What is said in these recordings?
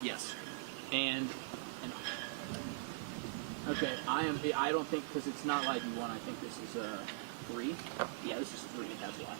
Yes. And okay, I don't think, because it's not live U1, I think this is a 3. Yeah, this is a 3, that's why.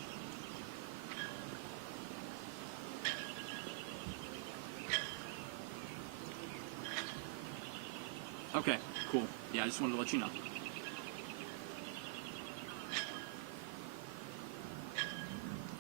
Okay, cool. Yeah, I just wanted to let you know.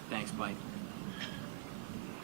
Thanks, bye.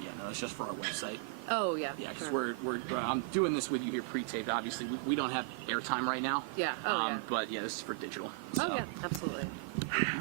Yeah, no, that's just for our website. Oh, yeah. Yeah, because sure. I'm doing this with you here pre-taped. Obviously, we don't have airtime right now. Yeah. Oh, yeah. But yeah, this is for digital. So. Oh, yeah, absolutely.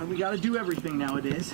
We got to do everything nowadays.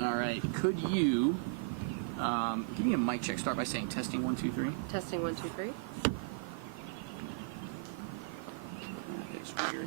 All right. Could you give me a mic check? Start by saying testing 1 2 3. Testing 1 2 3. It's weird.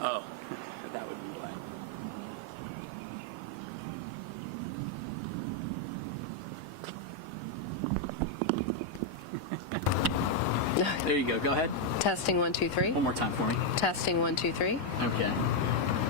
Oh, that would be why. There you go. Go ahead. Testing 1 2 3. One more time for me. Testing 1 2 3. Okay.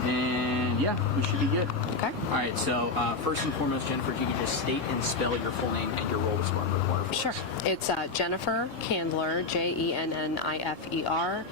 And yeah, we should be good. Okay. All right. So first and foremost, Jennifer, if you could just state and spell your full name and your role with Spartanburg Water. Sure. It's Jennifer Candler, JENNIFER,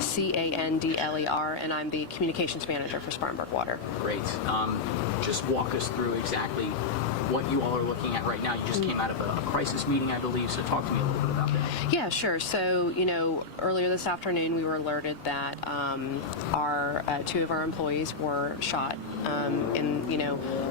CANDLER, and I'm the communications manager for Spartanburg Water. Great. Just walk us through exactly what you all are looking at right now. You just came out of a crisis meeting, I believe, so talk to me a little bit about that. Yeah, sure. So, earlier this afternoon we were alerted that our 2 of our employees were shot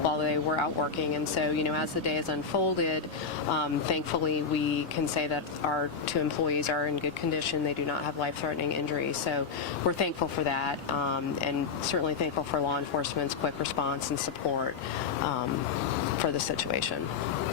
while they were out working. And so, as the day has unfolded, thankfully we can say that our 2 employees are in good condition. They do not have life-threatening injuries. So we're thankful for that, and certainly thankful for law enforcement's quick response and support for the situation.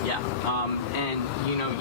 Yeah, and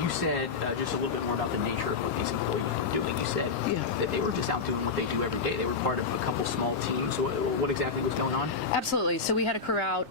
you said just a little bit more about the nature of what these employees were doing. You said that they were just out doing what they do every day. They were part of a couple small teams. So what exactly was going on? Absolutely. So we had a crew out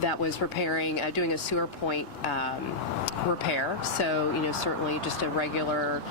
that was repairing, doing a sewer point repair. So, certainly just a regular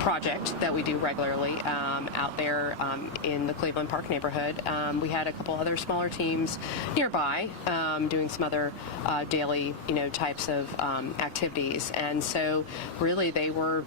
project that we do regularly out there in the Cleveland Park neighborhood. We had a couple other smaller teams nearby doing some other daily, types of activities. And so really they were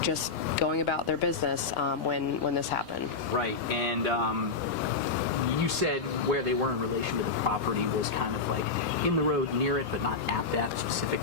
just going about their business when this happened. Right. And you said where they were in relation to the property was kind of like in the road near it, but not at that specific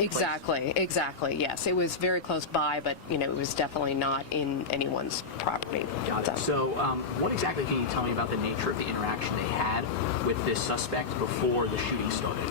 Exactly, yes. It was very close by, but, it was definitely not in anyone's property. Got it. So what exactly can you tell me about the nature of the interaction they had with this suspect before the shooting started?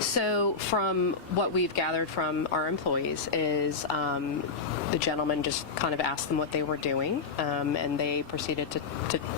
So from what we've gathered from our employees is the gentleman just kind of asked them what they were doing, and they proceeded to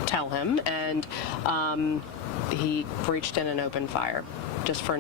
tell him, and he breached in and opened fire just for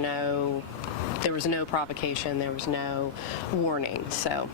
there was no provocation, there was no warning, So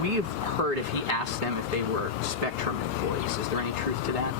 we've heard if he asked them if they were Spectrum employees. Is there any truth to that?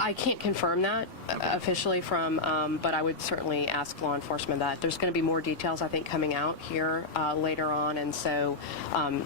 I can't confirm that officially but I would certainly ask law enforcement that. There's going to be more details, I think, coming out here later on, and so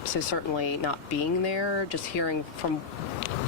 certainly not being there, just hearing from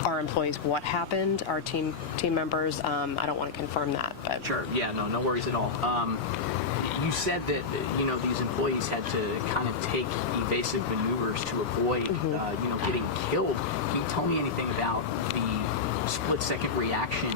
our employees what happened, our team members, I don't want to confirm that. But. Sure, yeah, no worries at all. You said that these employees had to kind of take evasive maneuvers to avoid getting killed. Can you tell me anything about the split-second reaction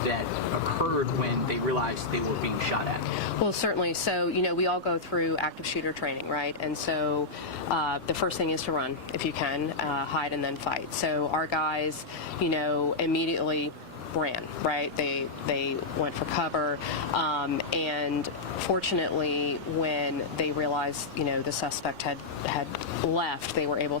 that occurred when they realized they were being shot at? Well, certainly. So, we all go through active shooter training, right? And so the first thing is to run, if you can, hide and then fight. So our guys, immediately ran, right? They went for cover, and fortunately, when they realized, the suspect had left, they were able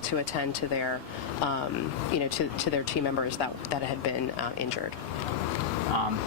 to attend to their, to their team members that had been injured.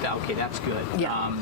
Okay, that's good. Yeah.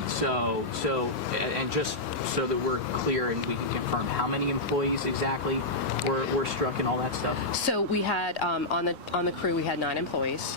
And just so that we're clear and we can confirm, how many employees exactly were struck and all that stuff? So we had on the crew we had 9 employees,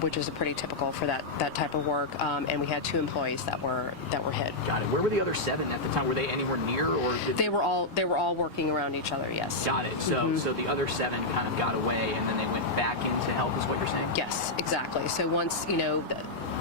which is pretty typical for that type of work, and we had 2 employees that were hit. Got it. Where were the other 7 at the time? Were they anywhere near, or they were all working around each other? Yes. Got it. So so the other 7 kind of got away, and then they went back in to help, is what you're saying? Yes, exactly. So once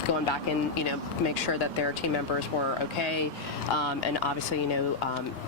going back and make sure that their team members were okay, and obviously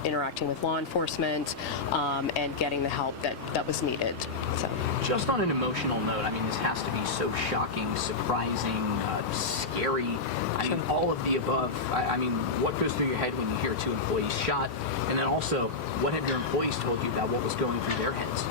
interacting with law enforcement and getting the help that was needed. So just on an emotional note, I mean, this has to be so shocking, surprising, scary. I mean, all of the above. I mean, what goes through your head when you hear 2 employees shot? And then also, what have your employees told you about what was going through their heads?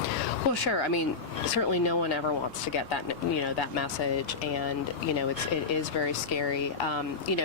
Well, sure. I mean, certainly no one ever wants to get that, that message, and it is very scary.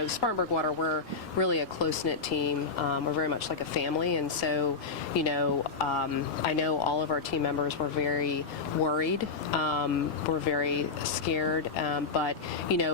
Spartanburg Water, we're really a close-knit team. We're very much like a family, and so I know all of our team members were very worried. We're very scared, but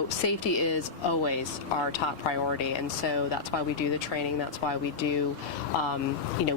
safety is always our top priority, and so that's why we do the training. That's why we do,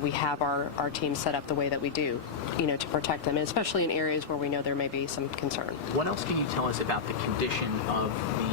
we have our team set up the way that we do, to protect them, and especially in areas where we know there may be some concern. What else can you tell us about the condition of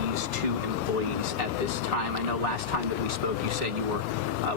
these 2 employees at this time? I know last time that we spoke, you said you were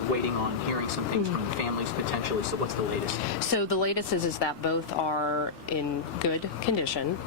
waiting on hearing some things from families potentially. So what's the latest? So the latest is that both are in good condition.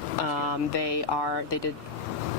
They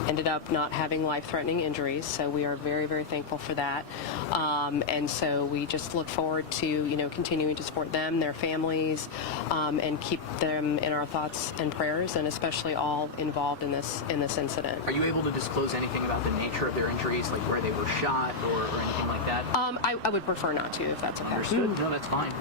ended up not having life-threatening injuries, so we are very, very thankful for that. And so we just look forward to continuing to support them, their families, and keep them in our thoughts and prayers, and especially all involved in this incident. Are you able to disclose anything about the nature of their injuries, like where they were shot or anything like that? I would prefer not to, if that's okay. Understood. No, that's fine.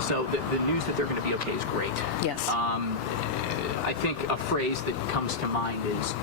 So the news that they're going to be okay is great. Yes. I think a phrase that comes to mind is,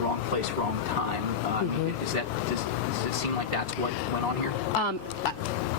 wrong place, wrong time. Does it seem like that's what went on here?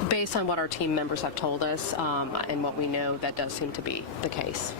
Based on what our team members have told us and what we know, that does seem to be the case.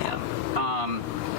Yeah.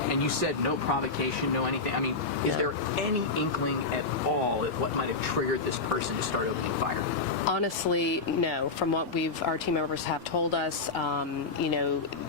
And you said no provocation, no anything. I mean, is there any inkling at all of what might have triggered this person to start opening fire? Honestly, no. From what our team members have told us,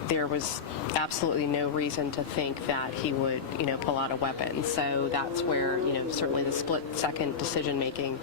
there was absolutely no reason to think that he would, pull out a weapon. So that's where, certainly the split-second decision-making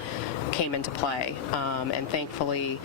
came into play. And thankfully,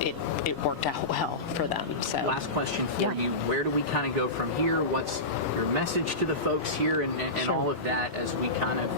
it worked out well for them. So last question for you. Where do we kind of go from here? What's your message to the folks here and all of that as we kind of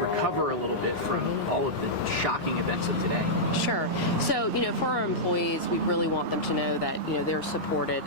recover a little bit from all of the shocking events of today? Sure. So, for our employees, we really want them to know that, they're supported.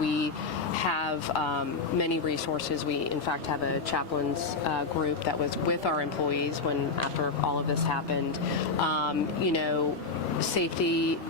We have many resources. We, in fact, have a chaplains group that was with our employees after all of this happened. Safety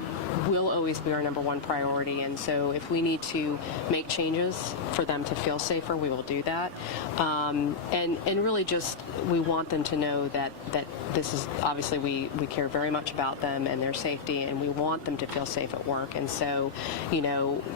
will always be our number one priority, and so if we need to make changes for them to feel safer, we will do that. And really just we want them to know that this is obviously we care very much about them and their safety, and we want them to feel safe at work. And so,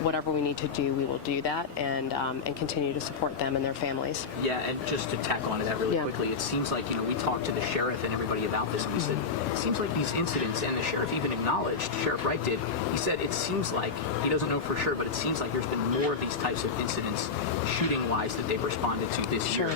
whatever we need to do, we will do that and continue to support them and their families. Yeah, and just to tack on to that really quickly, it seems like, we talked to the sheriff and everybody about this, and we said, it seems like these incidents, and the sheriff even acknowledged, Sheriff Wright did, he said it seems like, he doesn't know for sure, but it seems like there's been more of these types of incidents, shooting-wise, that they've responded to this year.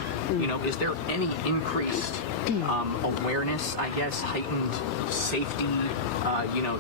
Is there any increased awareness, I guess, heightened safety,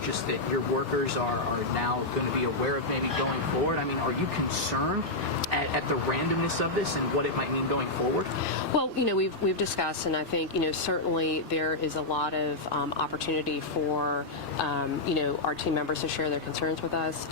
just that your workers are now going to be aware of maybe going forward? I mean, are you concerned at the randomness of this and what it might mean going forward? Well, we've discussed, and I think, certainly there is a lot of opportunity for, our team members to share their concerns with us.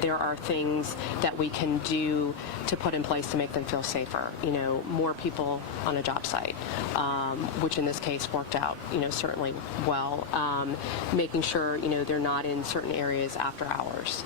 There are things that we can do to put in place to make them feel safer. More people on a job site, which in this case worked out, certainly well. Making sure, they're not in certain areas after hours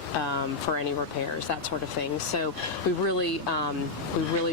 for any repairs, that sort of thing. So we really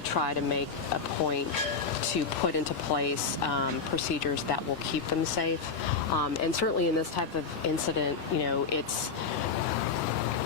try to make a point to put into place procedures that will keep them safe. And certainly in this type of incident,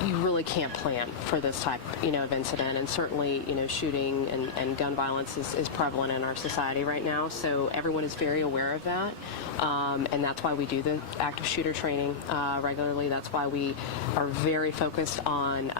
you really can't plan for this type, of incident, and certainly, shooting and gun violence is prevalent in our society right now. So everyone is very aware of that, and that's why we do the active shooter training regularly. That's why we are very focused on,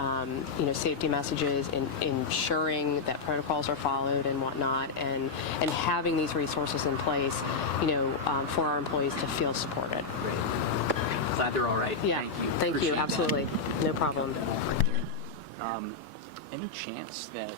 safety messages and ensuring that protocols are followed and whatnot, and having these resources in place, for our employees to feel supported. Glad they're all right. Yeah. Thank you. Absolutely. That. No problem. Any chance that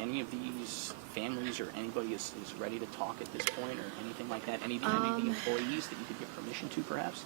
any of these families or anybody is ready to talk at this point or anything like that? Any of the employees that you could give permission to, perhaps?